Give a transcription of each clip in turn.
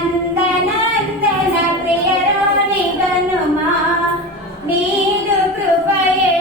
నందనందన ప్రియరాణి గనుమా నీదు కృపయే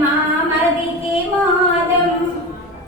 మామదికి మోదం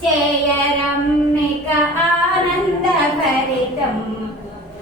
చేయరమ్మిక ఆనంద భరితం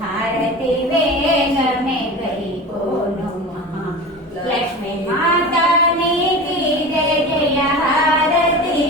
హారతి వేగమే గైకోనుమా లక్ష్మీ మాతా నీకి జయ జయ హారతి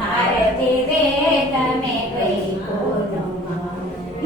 హారతి వేగమే గైకోనుమా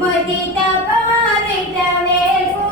ముదిత పారిత వేపు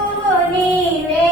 నీవే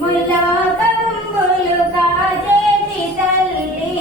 ముల్లోకంబులు కాచేతి తల్లి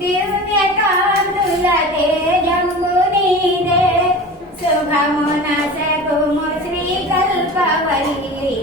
దివ్య కాంతుల తేజంబు నీదే శుభమున సగుము శ్రీ కల్పవల్లి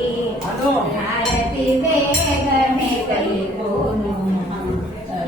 హారతి వేగమే గైకోనుమా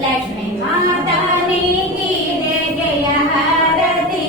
లక్ష్మీ మాతా నీకి జయ జయ హారతి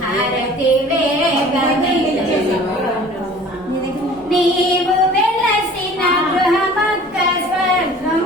హారతి వేగమే గైకోనుమా నీవు వెలసిన గృహమక్క స్వర్గం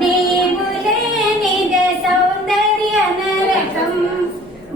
నీవు లేనిద సౌందర్య నరకం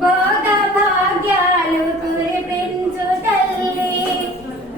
భోగ భాగ్యాలు కురిపించు తల్లి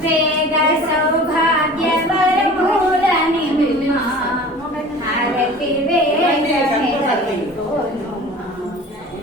వేద సౌభాగ్య వరమూల నిమిమా హారతి వేగమే గైకోనుమా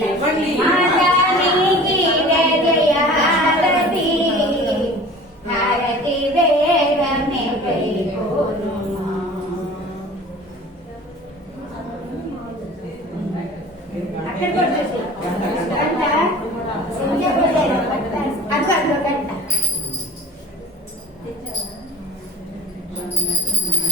లక్ష్మీ మాతా నీకి జయ జయ హారతి హారతి వేగమే గైకోనుమా అక్కడ కొట్టేసి గంట అక్కడ గంట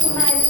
కుమారి